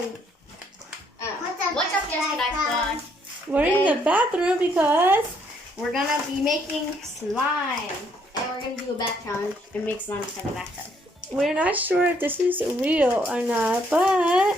What's up, Jessica Squad? We're in the bathroom because we're gonna be making slime. And we're gonna do a bath challenge and make slime inside the bathtub. we're not sure if this is real or not, but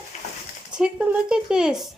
take a look at this.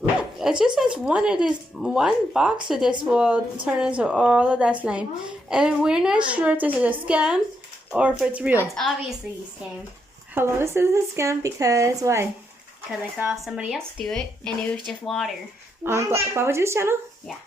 Look, it just says one box of this will turn into all of that slime. And we're not sure if this is a scam or if it's real. It's obviously a scam. How long this is a scam? Because why? Because I saw somebody else do it and it was just water. On Baba Juice channel? Yeah.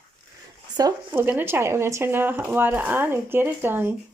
So we're gonna try it. We're gonna turn the water on and get it going.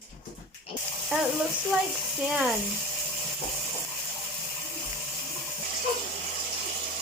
It looks like sand.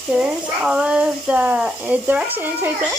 There's all of the directions right there.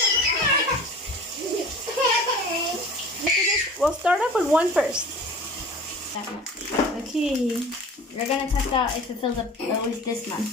Look at this. We'll start off with one first. Okay. We're gonna test out if it fills up at least this much.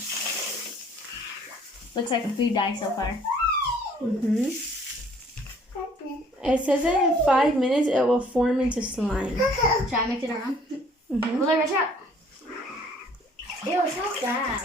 Looks like a food dye so far. It says that in 5 minutes it will form into slime. Should I mix it around? Will I rush out? Ew, it smells bad.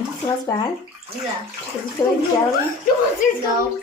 It smells bad. Yeah. Does it feel like jelly? No.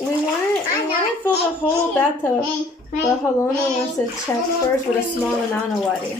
We want to fill the whole bathtub, but Helena wants to check first with a small amount of water.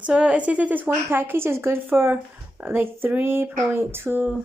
So it says that this one package is good for like 3.2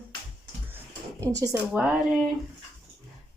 inches of water.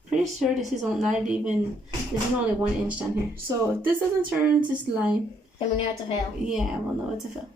Pretty sure this is only 1 inch down here. So if this doesn't turn into slime, Then we know it's a fail. yeah, we'll know it's a fill.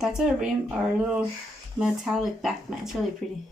That's our little metallic back mat. It's really pretty.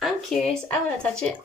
I'm curious. I want to touch it.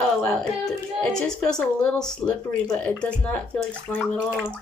Oh wow, it just feels a little slippery, but it does not feel like slime at all.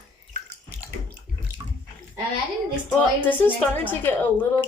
Imagine this toy. Well, this is starting to get a little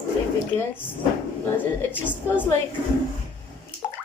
thick, I guess. It just feels like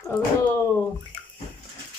a little.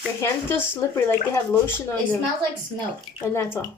Your hand feels slippery, like they have lotion on them. It smells like snow. And that's all.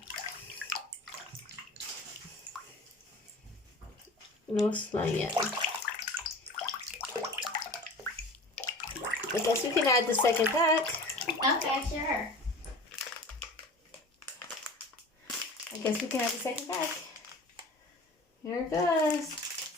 No slime yet. I guess we can add the second pack. Okay, sure. I guess we can add the second pack. Here it goes.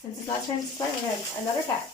Since it's not trying to slime, we're going to add another pack.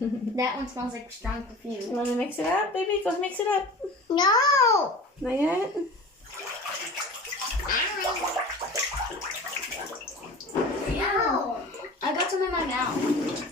That one smells like strong perfume. You want to mix it up, baby? Go mix it up. No! Not yet? No! I got some in my mouth.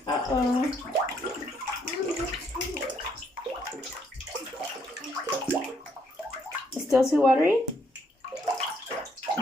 Uh-oh. It's still too watery?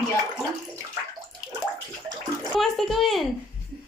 Yep. Who wants to go in?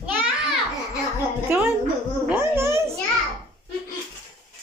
Yeah! Go in. Go in, guys. Yeah!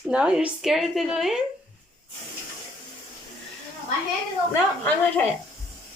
No, you're scared to go in? My hand is open. No, I'm going to try it.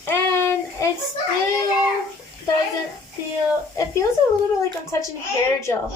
And it still doesn't feel... It feels a little bit like I'm touching hair gel.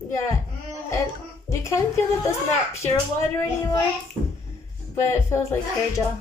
Yeah. And you can feel that that's not pure water anymore. But it feels like hair gel.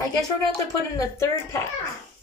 I guess we're going to have to put in the third pack.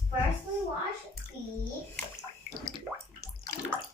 First we wash these.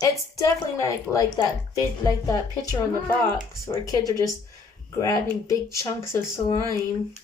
It's definitely like that picture on the box where kids are just grabbing big chunks of slime.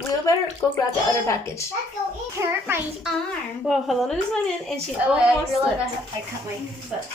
We better go grab the other package. Let's go in. Hurt my arm. Well, Helena just went in and she I almost realized slipped. I cut my foot.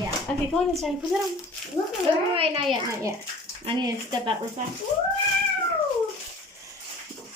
Yeah. Okay, go on inside. Put it on. Look at that. Wait, not yet. I need to step out real fast.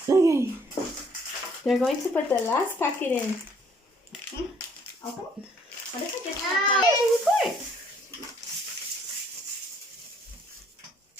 Okay. They're going to put the last packet in. Open? What if I just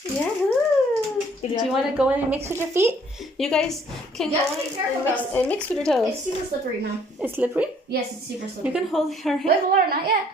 Hey, Yahoo! Do you want to go in and mix with your feet? You guys can Yeah, go be in careful, and mix with your toes. It's super slippery, Mom. It's slippery? Yes, it's super slippery. You can hold her Wait, hand. water, not yet.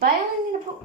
But I only need to put...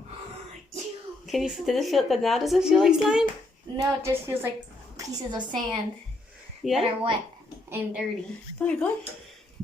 Can you? Does it feel that now? Does it feel like slime? No, it just feels like pieces of sand that Yeah. are wet. and dirty. Valora, go in.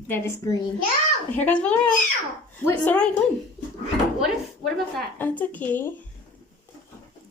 That is green. No. Here comes Valora. Wait, Soraya, go in. what about that? That's okay.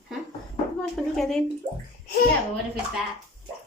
Huh? Come on, look at it. Yeah, but what if it's bad?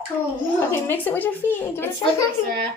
Oh no. Okay, mix it with your feet and give it a It's try. slippery, Sarah.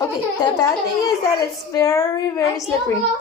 Okay, the bad thing is that it's very, very slippery. Mama,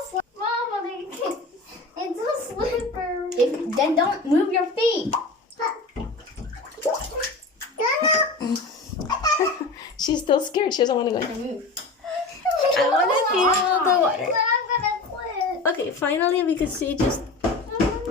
it's so slippery. Then don't move your feet. She's still scared. She doesn't want to go in. Move. I want to feel the water. But I'm gonna quit. Okay, finally we can see just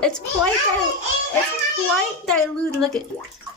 it's quite dilute. Look at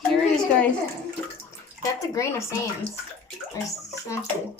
here it is, guys. That's a grain of sand. Or something.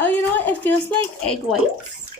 Oh, you know what? It feels like egg whites.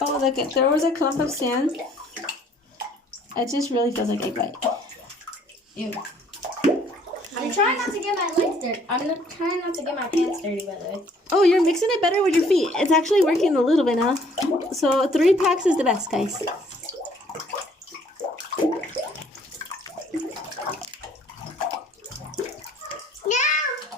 Oh, look at there was a clump of sand. It just really feels like egg white. Ew. I'm trying not to get my legs dirty. I'm trying not to get my pants dirty, by the way. Oh, you're mixing it better with your feet. It's actually working a little bit now. So 3 packs is the best, guys.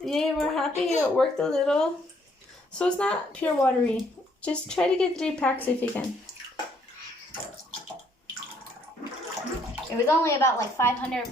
Yay, we're happy it worked a little. So it's not pure watery. Just try to get 3 packs if you can. It was only about like $500.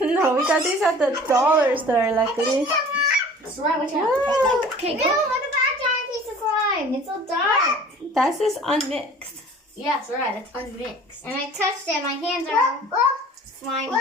No, we got these at the dollar store, luckily. That's right, watch out. Wow. Okay, No, go. look at that giant piece of slime. It's so dark. That's just unmixed. Yeah, that's right. That's unmixed. And I touched it. My hands are slimy.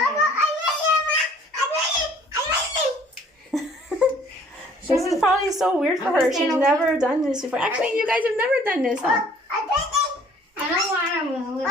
This is probably so weird for I'm her. gonna She's stand over never done this before. Actually, you guys have never done this, huh? I don't want to move.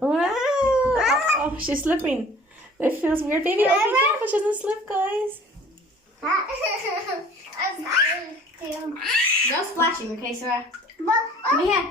Wow. Oh, she's slipping. It feels weird. Baby, oh, be careful. She doesn't slip, guys. No splashing, okay, Sarah? Come here.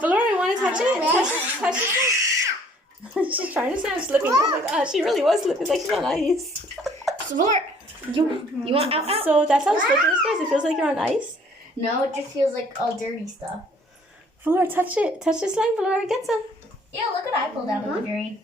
Valora, you want to touch it? Touch it. She's trying to say I'm slipping. Oh my god, she really was slipping. It's like she's on ice. So, Lord, you want out? So that's how slipping is, guys. It feels like you're on ice. No, it just feels like all dirty stuff. Valora, touch it. Touch the slime, Valora. Get some. Yeah, look what I pulled out of the drain.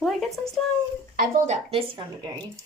Valora, get some slime. I pulled out this from the drain.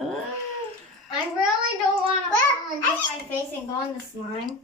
I really don't want to fall and hit my face and go in the slime.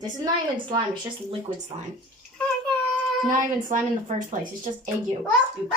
This is not even slime. It's just liquid slime. It's not even slime in the first place. It's just egg yolk. Oops.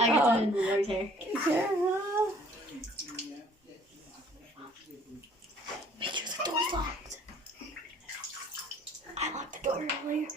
I got some in the Lord's hair. Careful. Make sure the door's locked. I locked the door earlier,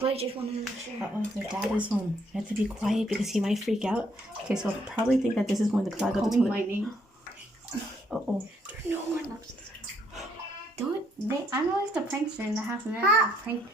but I just wanted to make sure. Uh-oh, their dad is home. You have to be quiet because he might freak out. Okay, so I'll probably think that this is when the cloud Call goes me to my name. Uh-oh. No one upstairs. Do it. I know it's the prankster in the house, and then I prank.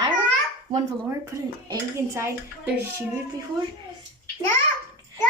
I remember when Valora put an egg inside their shoes before,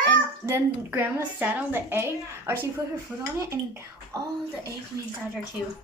and then Grandma sat on the egg, or she put her foot on it, and all the egg went inside her too.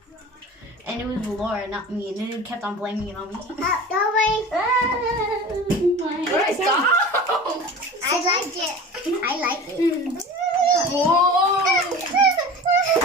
And it was Valora, not me, and then it kept on blaming it on me. Stop! I like it. Whoa!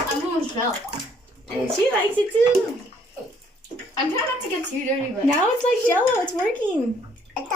I'm gonna smell it. And she likes it too. I'm trying not to get too dirty, but Now it's like Jell-O. It's working. It's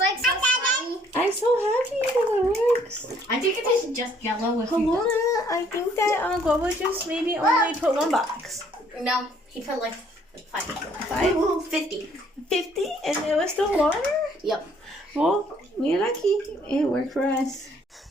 like so slimy. I'm so happy that it works. I think it is just Jell-O with Paloma, I think that Guava just maybe only put 1 box. No, he put like 5. 50. 50? And it was still water? Yep. Well, we're lucky. It worked for us.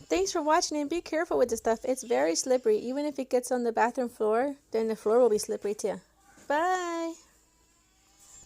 Thanks for watching, and be careful with this stuff. It's very slippery. Even if it gets on the bathroom floor, then the floor will be slippery too. Bye.